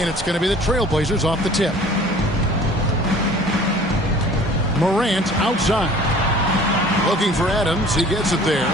And it's going to be the Trailblazers off the tip. Morant outside. Looking for Adams. He gets it there.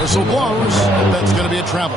Whistle blows. And that's going to be a travel.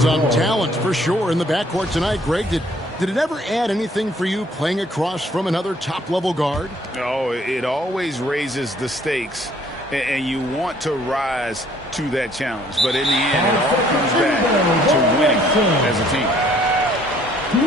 Some talent for sure in the backcourt tonight. Greg, did it ever add anything for you playing across from another top-level guard? No, it always raises the stakes, and you want to rise to that challenge. But in the end, it all comes back to winning as a team.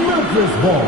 Memphis ball.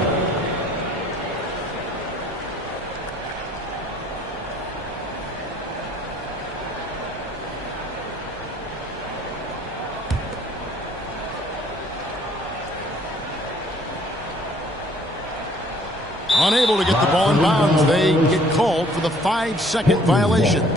Unable to get the ball in bounds. They get called for the 5-second violation.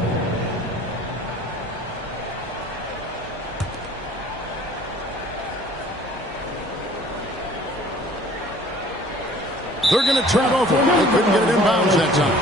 They're going to turn it over. They couldn't get it in bounds that time.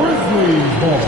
Grizzlies ball.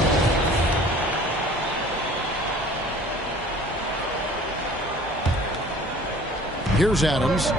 Here's Adams.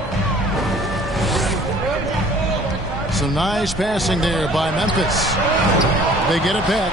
Some nice passing there by Memphis. They get it back.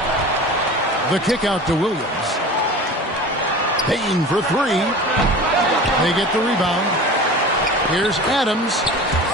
The kick out to Williams. Payne for three. They get the rebound. Here's Adams.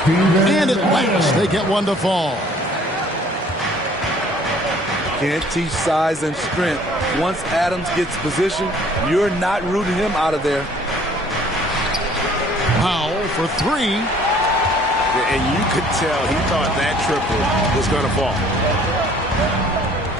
And at last, they get one to fall. Can't teach size and strength. Once Adams gets position, you're not rooting him out of there. Powell for three. And you could tell he thought that triple was going to fall.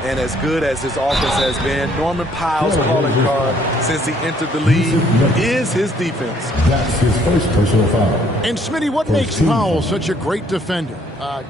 And as good as his offense has been, Norman Powell's calling card since he entered the league is his defense. That's his first personal foul. And Smitty, what makes Powell such a great defender?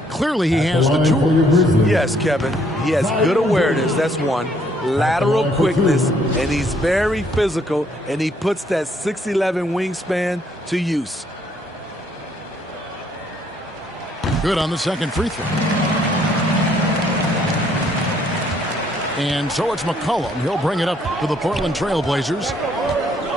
Clearly he has the tools. Yes, Kevin. He has good awareness, that's one. Lateral quickness, and he's very physical, and he puts that 6'11" wingspan to use. Good on the second free throw. And so it's McCollum. He'll bring it up to the Portland Trailblazers.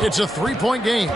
It's a three-point game.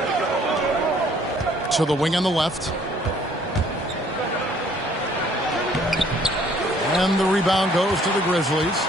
To the wing on the left. And the rebound goes to the Grizzlies.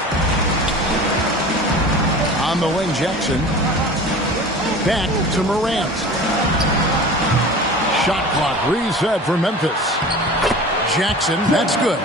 On the wing, Jackson. Back to Morant. Shot clock reset for Memphis. Jackson, that's good.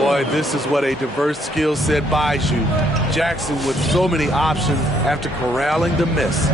Boy, this is what a diverse skill set buys you. Jackson with so many options after corralling the miss.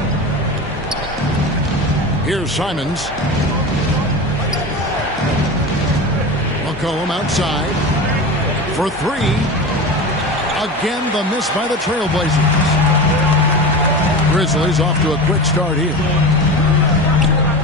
Here's Simons. McCollum outside. For three. Again, the miss by the Trailblazers. Grizzlies off to a quick start here.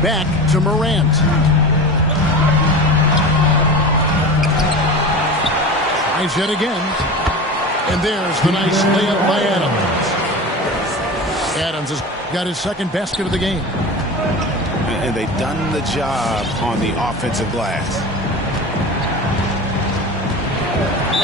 Back to Morant. Tries yet again. And there's the nice layup by Adams. Adams has got his second basket of the game. And they've done the job on the offensive glass.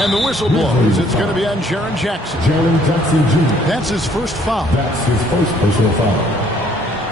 And the whistle blows. It's going to be on Jaren Jackson. Jaren Jackson Jr. That's his first foul. That's his first personal foul.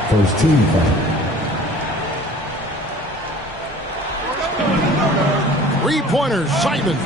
First team foul. Three-pointer, Simon.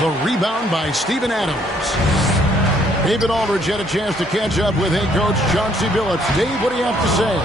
The rebound by Steven Adams. David Aldridge had a chance to catch up with head coach Chauncey Billups. Dave, what do you have to say?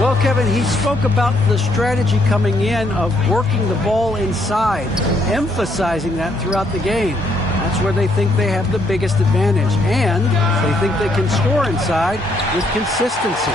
Well, Kevin, he spoke about the strategy coming in of working the ball inside, emphasizing that throughout the game. That's where they think they have the biggest advantage, and they think they can score inside with consistency.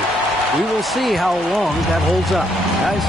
We will see how long that holds up, guys.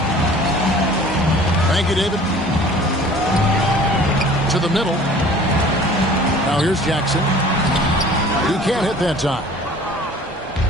Thank you, David. To the middle. Now here's Jackson. He can't hit that time.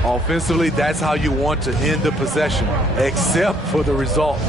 Offensively, that's how you want to end the possession, except for the result.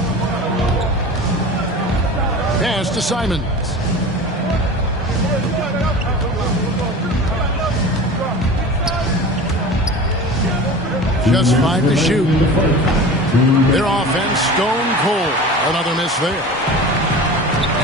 Pass to Simons. Just 5 to shoot. Their offense stone cold. Another miss there.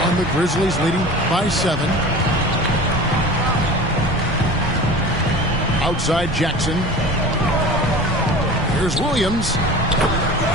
And the Grizzlies leading by 7. Outside Jackson. Here's Williams.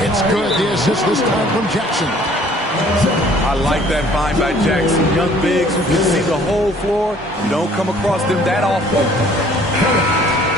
It's good. The assist this time from Jackson. I like that find by Jackson. Young bigs who can see the whole floor. You don't come across them that often.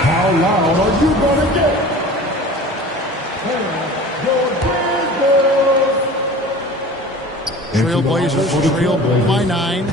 How loud are you going to get? Trailblazers trail by 9.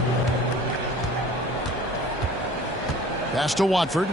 Pass to Watford.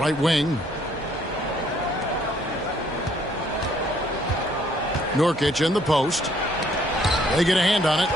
Right wing. Nurkic in the post. They get a hand on it.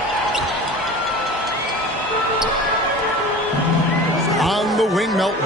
On the wing, Melton.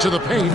To the paint.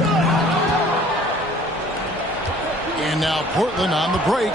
And now Portland on the break.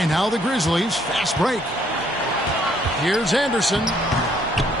And now the Grizzlies, fast break. Here's Anderson.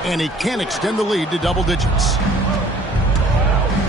And he can't extend the lead to double digits.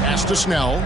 Pass to Snell.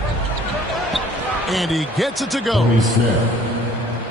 And he gets it to go.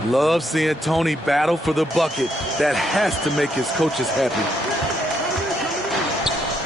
Love seeing Tony battle for the bucket. That has to make his coaches happy.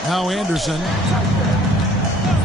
Now Anderson.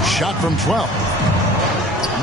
Shot from 12.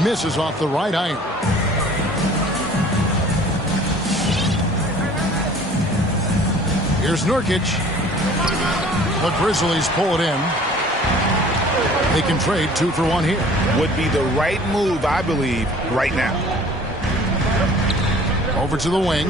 Misses off the right iron. Here's Nurkic. The Grizzlies pull it in. They can trade 2 for 1 here. Would be the right move, I believe, right now. Over to the wing.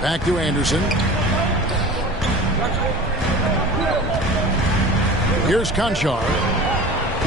Back to Anderson. Here's Conchar.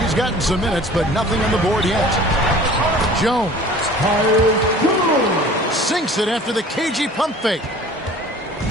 He's gotten some minutes, but nothing on the board yet. Jones. Sinks it after the cagey pump fake.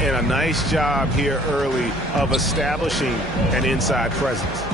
And a nice job here early of establishing an inside presence.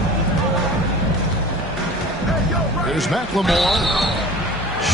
There's McLemore.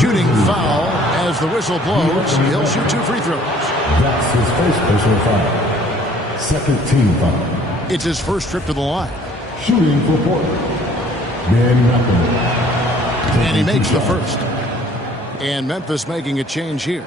Shooting foul as the whistle blows. He'll shoot 2 free throws. That's his first personal foul. Second team foul. It's his first trip to the line. Shooting for Portland. Ben McLemore. And he makes the first. And Memphis making a change here.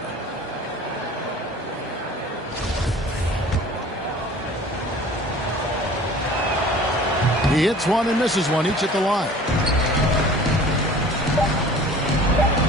He hits one and misses one, each at the line.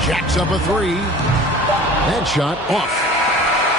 Jacks up a 3. Headshot off.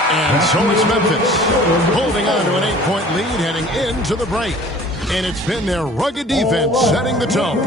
And so it's Memphis holding on to an 8-point lead heading into the break. And it's been their rugged defense setting the tone.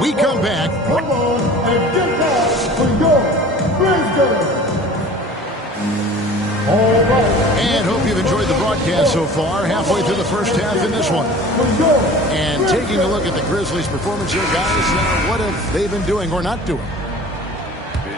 We come back. Come on and get back for your Grizzlies. All right. And hope you've enjoyed the broadcast so far. Halfway through the first half in this one. And taking a look at the Grizzlies' performance here, guys, what have they been doing or not doing?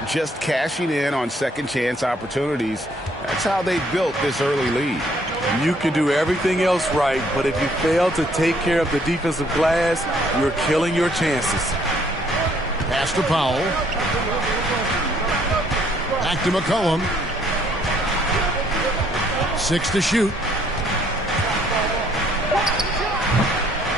Just cashing in on second chance opportunities. That's how they built this early lead. You can do everything else right, but if you fail to take care of the defensive glass, you're killing your chances. Pass to Powell. Back to McCollum. 6 to shoot.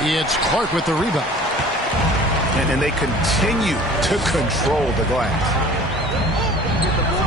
It's Clark with the rebound. And they continue to control the glass.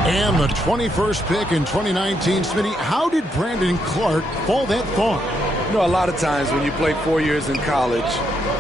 And the 21st pick in 2019, Smitty, how did Brandon Clark fall that far? You know, a lot of times when you play 4 years in college,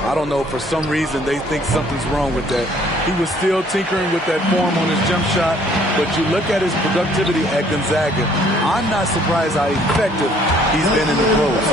I don't know, for some reason they think something's wrong with that. He was still tinkering with that form on his jump shot, but you look at his productivity at Gonzaga, I'm not surprised how effective he's been in the pros.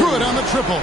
Good on the triple.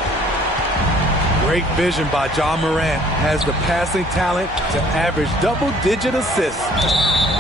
Great vision by Ja Morant. Has the passing talent to average double-digit assists.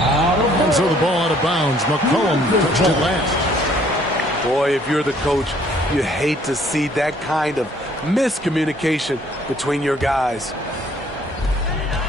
And so the ball out of bounds. McCollum touched it last. Boy, if you're the coach, you hate to see that kind of miscommunication between your guys.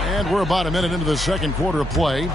And we're about a minute into the second quarter of play.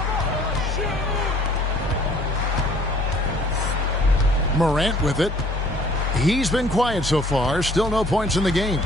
Morant with it. He's been quiet so far. Still no points in the game.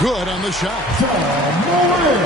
Good on the shot.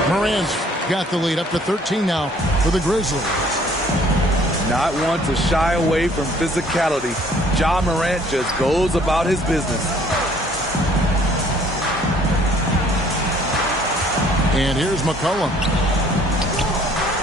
Morant's got the lead up to 13 now for the Grizzlies. Not one to shy away from physicality. Ja Morant just goes about his business. And here's McCollum.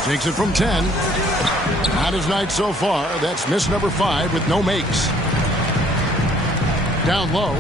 Takes it from 10. Not his night so far. That's miss number 5 with no makes. Down low.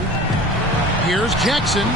Here's Jackson.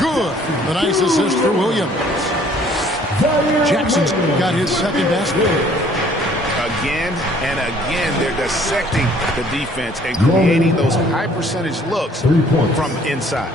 Good. A nice assist for Williams. Jackson's got his second basket. Again and again, they're dissecting the defense and creating those high-percentage looks from inside.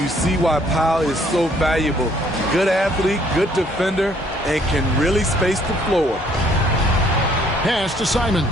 You see why Powell is so valuable. Good athlete, good defender, and can really space the floor. Pass to Simons.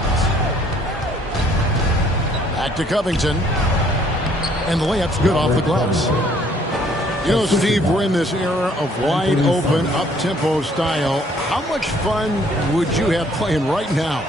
Back to Covington. And the layup's good off the glass. You know, Steve, we're in this era of wide open, up-tempo style. How much fun would you have playing right now?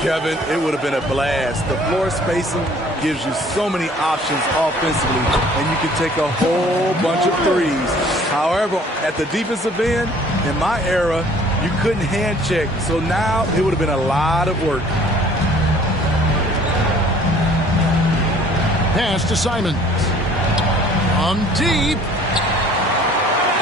Kevin, it would have been a blast. The floor spacing gives you so many options offensively, and you can take a whole bunch of threes. However, at the defensive end, in my era, you couldn't hand check. So now it would have been a lot of work. Pass to Simons. On deep.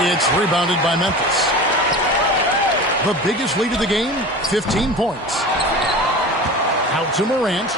It's rebounded by Memphis. The biggest lead of the game, 15 points. Out to Morant.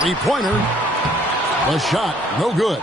Three-pointer. The shot, no good.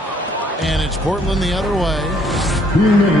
And it's Portland the other way.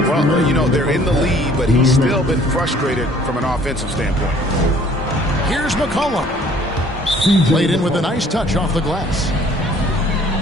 Well, you know, they're in the lead, but he's still been frustrated from an offensive standpoint. Here's McCollum. Played in with a nice touch off the glass.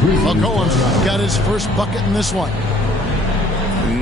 McCollum's got his first bucket in this one.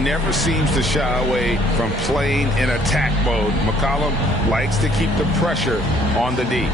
Never seems to shy away from playing in attack mode. McCollum likes to keep the pressure on the D.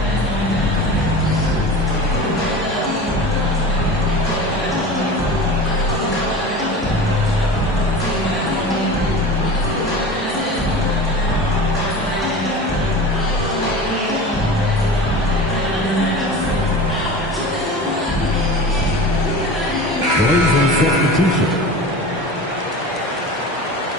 Substitution.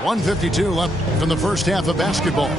.152 left in the first half of basketball.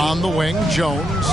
On the wing, Jones.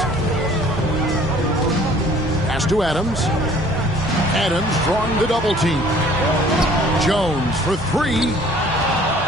Pass to Adams. Adams drawing the double team. Jones for three.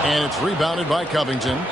And it's rebounded by Covington.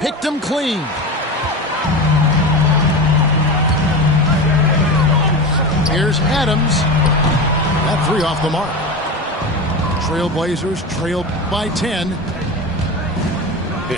Picked him clean. Here's Adams. That three off the mark. Trailblazers trail by 10.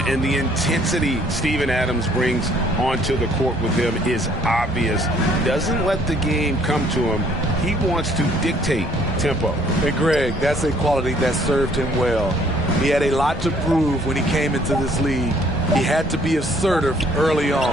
And the intensity Steven Adams brings onto the court with him is obvious. Doesn't let the game come to him. He wants to dictate tempo. And Greg, that's a quality that served him well. He had a lot to prove when he came into this league. He had to be assertive early on.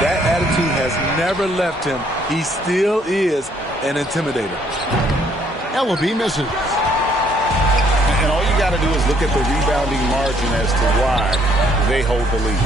That attitude has never left him. He still is an intimidator. Ellaby misses. And all you got to do is look at the rebounding margin as to why they hold the lead.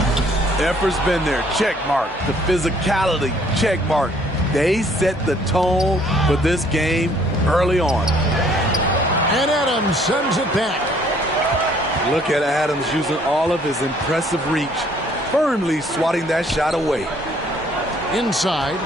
Effort's been there. Check mark. The physicality. Check mark. They set the tone for this game early on. And Adams sends it back. Look at Adams using all of his impressive reach, firmly swatting that shot away. Inside.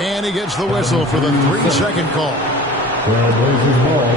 And he gets the whistle for the 3-second call. Trailblazers ball.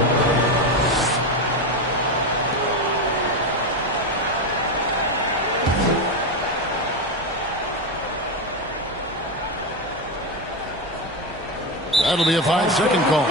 That'll be a 5-second call.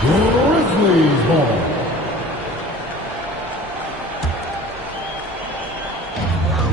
Grizzlies ball.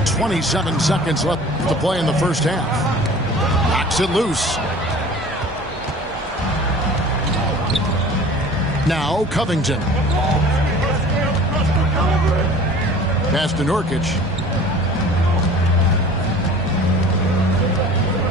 .27 seconds left to play in the first half. Knocks it loose. Now Covington. Pass to Nurkic.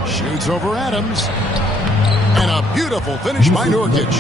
Shoots over Adams. And a beautiful finish by Nurkic.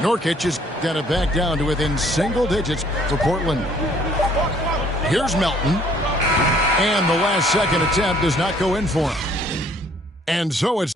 Nurkic has got it back down to within single digits for Portland. Here's Melton. And the last second attempt does not go in for him. And so it's...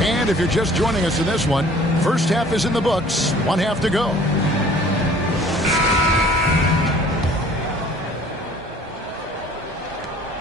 And if you're just joining us in this one, First half is in the books. One half to go.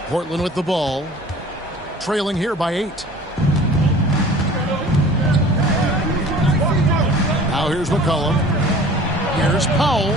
Portland with the ball. Trailing here by 8. Now here's McCollum. Here's Powell.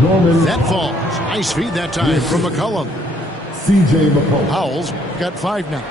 Norman. That falls. Nice feed that time from McCollum. C.J. McCollum. Powell's got 5 now.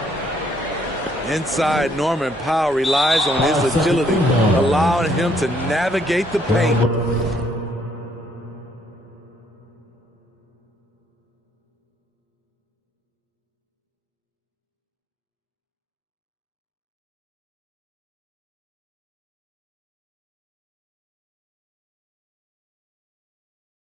Inside, Norman Powell relies on his agility, allowing him to navigate the paint.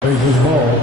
Blazers ball.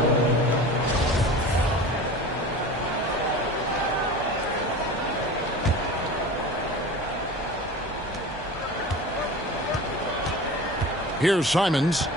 Here's Simons.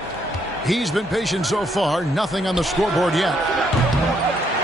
He's been patient so far. Nothing on the scoreboard yet.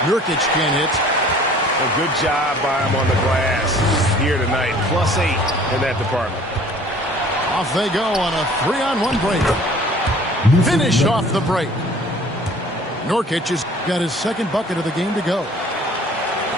Nurkic can't hit. A good job by him on the glass here tonight. +8 in that department. Off they go on a 3-on-1 break. Finish off the break. Nurkic has got his second bucket of the game to go.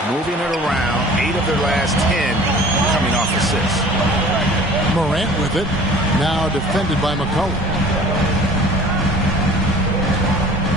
Moving it around. 8 of their last 10 coming off assists. Morant with it. Now defended by McCollum.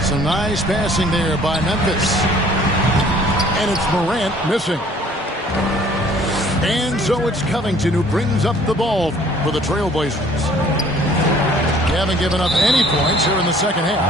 Some nice passing there by Memphis. And it's Morant missing. And so it's Covington who brings up the ball for the Trailblazers. They haven't given up any points here in the second half.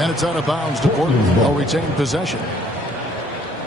And it's out of bounds to Portland. They'll retain possession.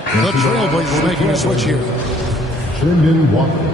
The Trailblazers making a switch here. Trendon Watford.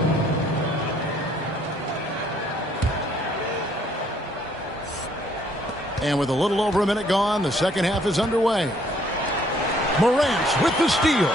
And with a little over a minute gone, the second half is underway. Morant with the steal.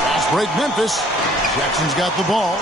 Fast break Memphis. Jackson's got the ball.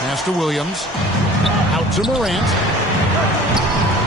Pass to Williams. Out to Morant.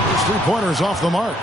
His 3-pointers off the mark.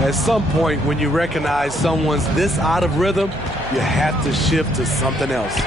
At some point, when you recognize someone's this out of rhythm, you have to shift to something else.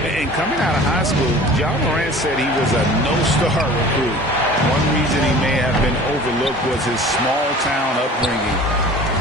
And coming out of high school, John Morant said he was a no-star recruit. One reason he may have been overlooked was his small-town upbringing,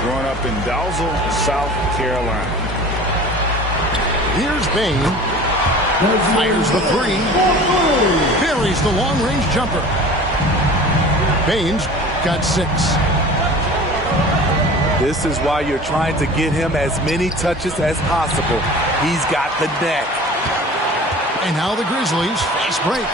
growing up in Dalzell, South Carolina. Here's Bane. Fires the 3. Buries the long-range jumper. Bane's got 6. This is why you're trying to get him as many touches as possible. He's got the neck. And now the Grizzlies, fast break.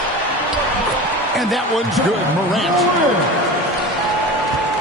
And that one's good, Morant.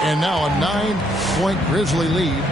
And now a 9-point Grizzly lead.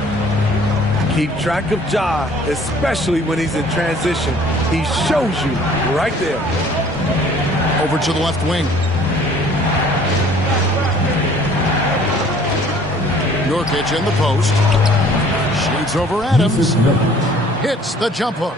Keep track of Ja, especially when he's in transition. He shows you right there. Over to the left wing. Nurkic in the post. Shoots over Adams. Hits the jump hook.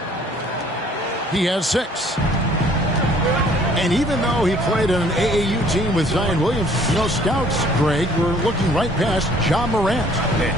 He has 6. And even though he played on an AAU team with Zion Williamson, scouts, Greg, were looking right past John Morant.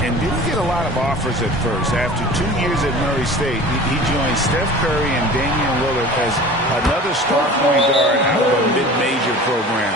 And didn't get a lot of offers at first. After 2 years at Murray State, he joined Steph Curry and Damian Lillard as another star point guard out of a mid-major program.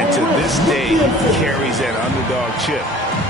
And to this day, he carries that underdog chip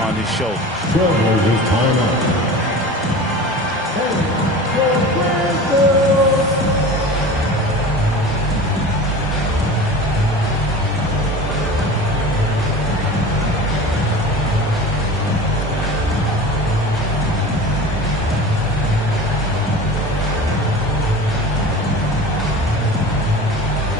on his shoulders. Trailblazers timeout.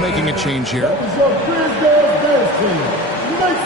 Making a change here. Make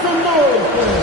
some noise, man.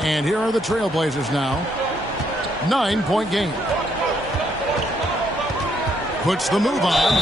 And here are the Trailblazers now. 9-point game. Puts the move on.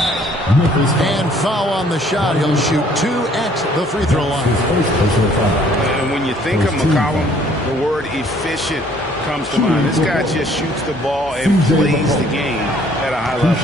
And foul on the shot. He'll shoot 2 at the free throw line. And when you think of McCollum, the word efficient comes to mind. This guy just shoots the ball and plays the game at a high level.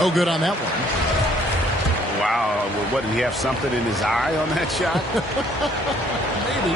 No good on that one. Wow, What, did he have something in his eye on that shot? Maybe.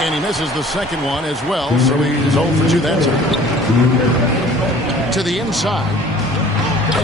And he misses the second one as well, so he's 0 for 2 that time. To the inside.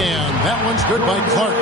And that one's good by Clark.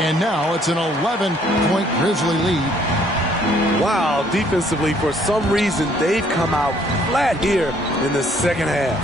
And now it's an 11-point Grizzly lead. Wow, defensively, for some reason, they've come out flat here in the second half.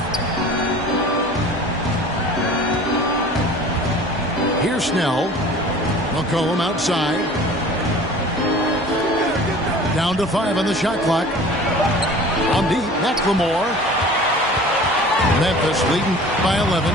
Here's Snell. McCollum outside. Down to 5 on the shot clock. On deep, McLemore. Memphis leading by 11.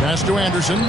Pass to Anderson.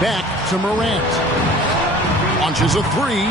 Back to Morant. Launches a 3.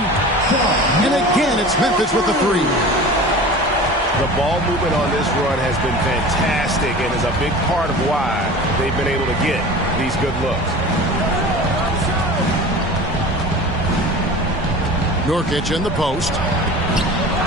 And again, it's Memphis with the 3. The ball movement on this run has been fantastic and is a big part of why they've been able to get these good looks. Nurkic in the post.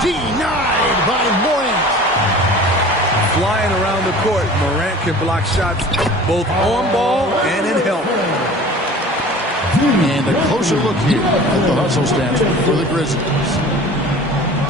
Denied by Morant. Flying around the court, Morant can block shots both on ball and in help. And a closer look here at the hustle stats for the Grizzlies.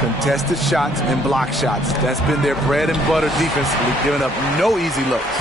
Contested shots and block shots. That's been their bread and butter defensively, giving up no easy looks.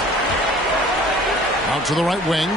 Out to the right wing.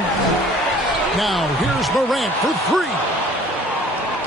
Now here's Morant for 3.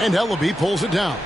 And Ellaby pulls it down.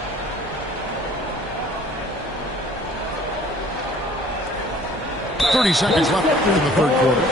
.30 seconds left in the third quarter.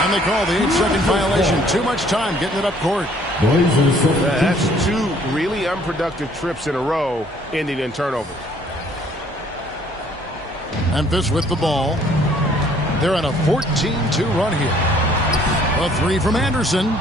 And they call the 8-second violation. Too much time getting it up court. That's 2 really unproductive trips in a row, ending in turnovers. Memphis with the ball. They're on a 14-2 run here. A 3 from Anderson.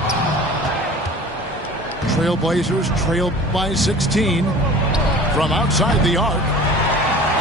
Trailblazers trail by 16. From outside the arc.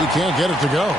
He can't get it to go.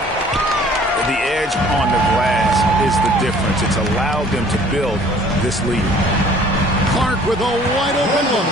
The edge on the glass is the difference. It's allowed them to build this lead. Clark with a wide-open look.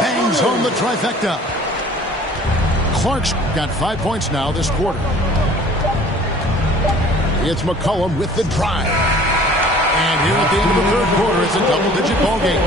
Bangs home the trifecta. Clark's got 5 points now this quarter. It's McCollum with the drive. And here at the end of the third quarter, it's a double-digit ball game.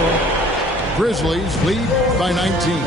Grizzlies lead by 19.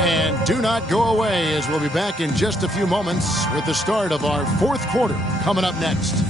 And do not go away, as we'll be back in just a few moments with the start of our fourth quarter coming up next.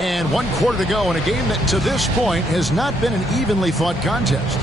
And 1 quarter to go in a game that to this point has not been an evenly fought contest.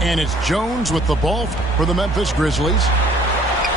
And it's Jones with the ball for the Memphis Grizzlies.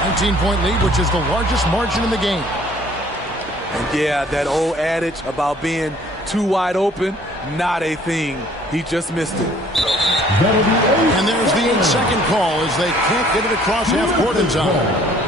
19-point lead, which is the largest margin in the game. And yeah, that old adage about being too wide open, not a thing. He just missed it. And there's the 8-second call as they can't get it across half-court in time.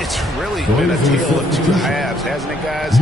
It's really been a tale of 2 halves, hasn't it, guys?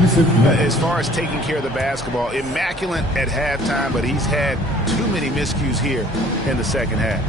As far as taking care of the basketball, immaculate at halftime, but he's had too many miscues here in the second half.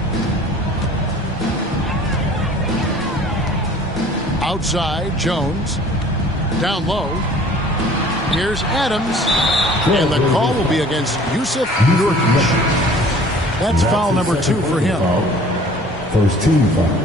Outside, Jones. Down low. Here's Adams. And the call will be against Jusuf Nurkic. That's foul number 2 for him. First team foul.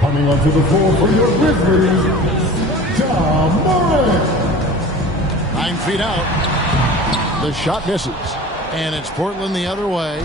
Coming onto the floor for your Grizzlies, Ja Morant. 9 feet out. The shot misses. And it's Portland the other way.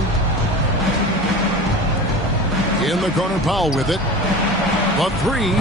In the corner, Powell with it. The 3.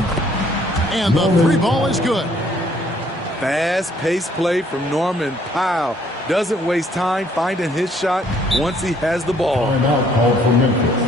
And the 3 ball is good. Fast-paced play from Norman Powell. Doesn't waste time finding his shot once he has the ball. Timeout called for Memphis.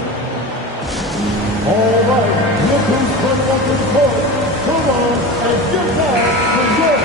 All right, look who's coming up to the court. Come on and get back to your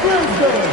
Grizzlies.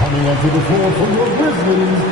Coming onto the floor for your Grizzlies,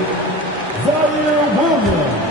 Zaire Williams.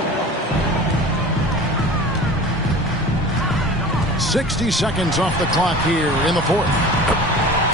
60 seconds off the clock here in the fourth.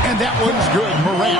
And that one's good. Morant.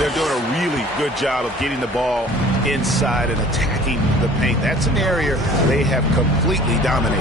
They're doing a really good job of getting the ball inside and attacking the paint. That's an area they have completely dominated.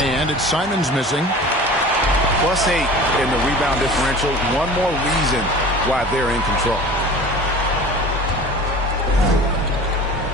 And it's Simons missing. +8 in the rebound differential. One more reason why they're in control.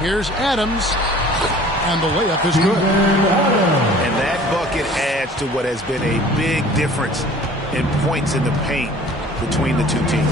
Here's Adams, and the layup is good. And that bucket adds to what has been a big difference in points in the paint between the two teams.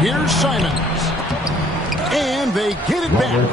Here's Simons, and they get it back.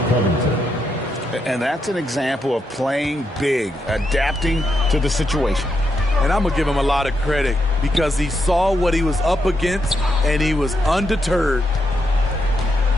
And that's an example of playing big, adapting to the situation. And I'm going to give him a lot of credit because he saw what he was up against, and he was undeterred.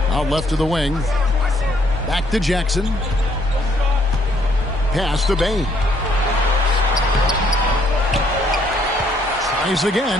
Out left to the wing. Back to Jackson. Pass to Bane. Tries again.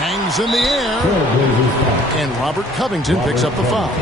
Hangs in the air. And Robert Covington picks up the foul.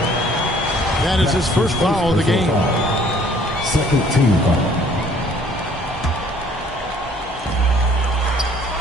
That is his first foul of the game. Second team foul.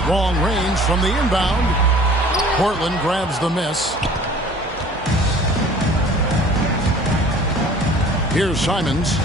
Long range from the inbound. Portland grabs the miss. Here's Simons.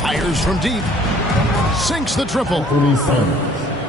Fires from deep. Sinks the triple.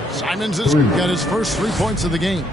Simons has got his first 3 points of the game.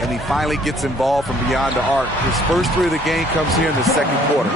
And he finally gets involved from beyond the arc. His first 3 of the game comes here in the second quarter.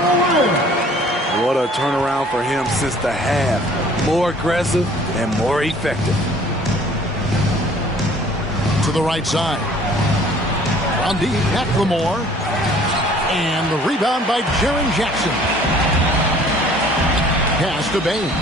What a turnaround for him since the half. More aggressive and more effective. To the right side. On deep, McLemore. And the rebound by Jaren Jackson. Pass to Bane.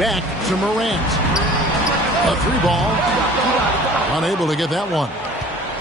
Back to Morant. A 3-ball. Unable to get that one.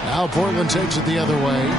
Now Portland takes it the other way.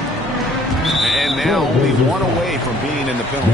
And now only one away from being in the penalty.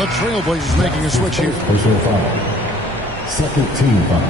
The Trailblazers making a switch here. Personal foul. Second team foul.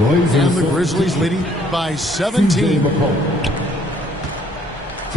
And the Grizzlies leading by 17.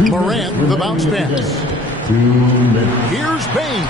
Morant with the bounce pass. Here's Bane.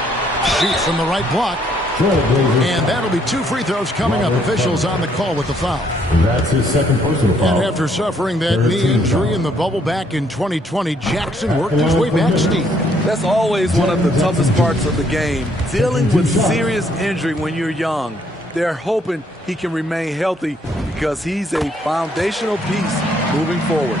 Shoots from the right block. And that'll be 2 free throws coming up. Officials on the call with the foul. That's his second personal foul. And after suffering that knee injury in the bubble back in 2020, Jackson worked his way back, Steve. That's always one of the toughest parts of the game. Dealing with serious injury when you're young. They're hoping he can remain healthy because he's a foundational piece moving forward.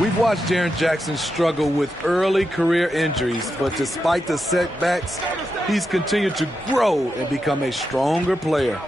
We've watched Jaren Jackson struggle with early career injuries, but despite the setbacks, he's continued to grow and become a stronger player.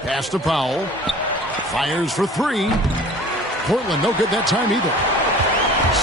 Pass to Powell. Fires for 3. Portland no good that time either.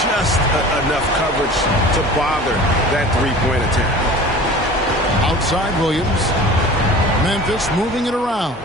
Just enough coverage to bother that three-point attempt. Outside Williams. Memphis moving it around.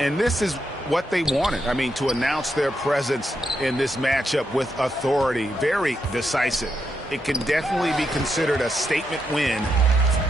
And this is what they wanted. I mean, to announce their presence in this matchup with authority. Very decisive. It can definitely be considered a statement win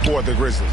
for the Grizzlies.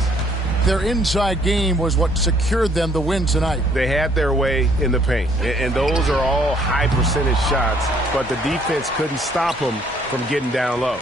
Their inside game was what secured them the win tonight. They had their way in the paint, and those are all high percentage shots, but the defense couldn't stop them from getting down low.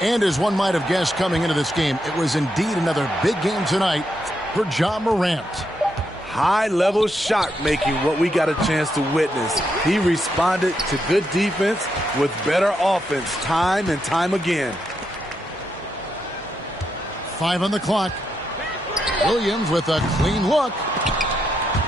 And as one might have guessed coming into this game, it was indeed another big game tonight for Ja Morant. High-level shot making, what we got a chance to witness. He responded to good defense with better offense time and time again. 5 on the clock. Williams with a clean look.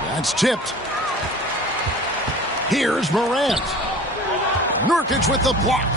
That's tipped. Here's Morant. Nurkic with the block.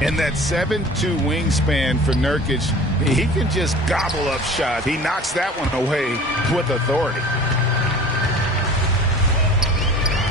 And that 7'2" wingspan for Nurkic, he can just gobble up shots. He knocks that one away with authority.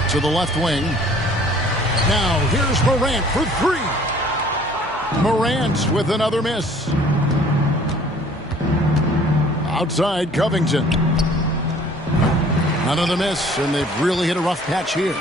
To the left wing. Now here's Morant for 3. Morant with another miss. Outside Covington. Another miss, and they've really hit a rough patch here.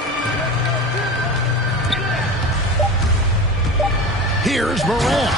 Here's Morant.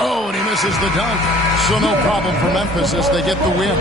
Oh, and he misses the dunk. So no problem for Memphis as they get the win.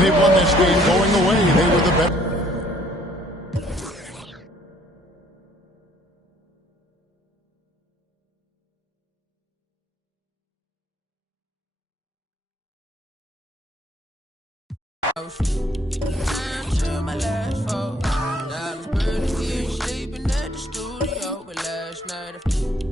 They won this game going away. They were the better.